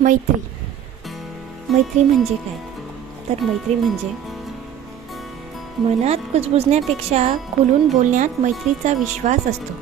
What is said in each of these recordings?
मैत्री मैत्री म्हणजे काय? तर मैत्री म्हणजे मनात कुजबुजण्यापेक्षा खुलून बोलण्यात मैत्रीचा विश्वास असतो.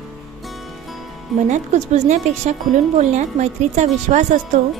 मनात कुजबुजण्यापेक्षा खुलून बोलण्यात मैत्रीचा विश्वास असतो.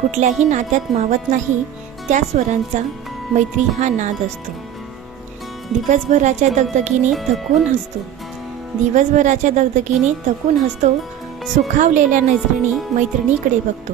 कुठल्याही नात्यात मावत नाही त्या स्वरांचा मैत्री हा नाद असतो. दिवसभराच्या दगदगीने थकून हसतो. सुखावलेल्या नजरेने मैत्रिणीकडे बघतो.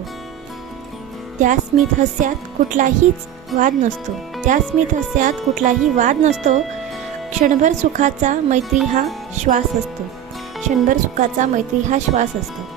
त्या स्मित हास्यात कुठलाहीच वाद नसतो. क्षणभर सुखाचा मैत्री हा श्वास असतो.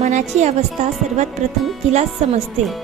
मनाची अवस्था सर्वात प्रथम तिलाच समजते.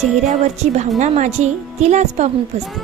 चेहऱ्यावरची भावना माझी तिलाच पाहून फसते.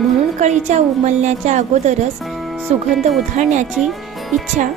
म्हणून कळीच्या उमलण्याच्या अगोदरच सुगंध उधळण्याची इच्छा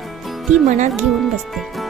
ती मनात घेऊन बसते.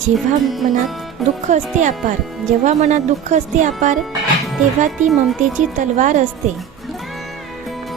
जेव्हा मनात दुःख असते अपार तेव्हा ती ममतेची तलवार असते.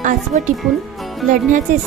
आसव टिपून लढण्याचे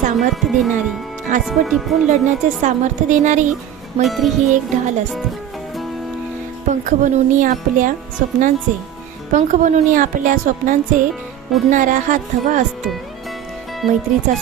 सामर्थ्य देणारी मैत्री ही एक ढाल असते. पंख बनवून आपल्या स्वप्नांचे उडणारा हा थवा असतो. मैत्रीचा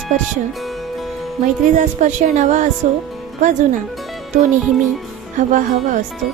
स्पर्श नवा असो वा जुना, तो नेहमी हवा असतो.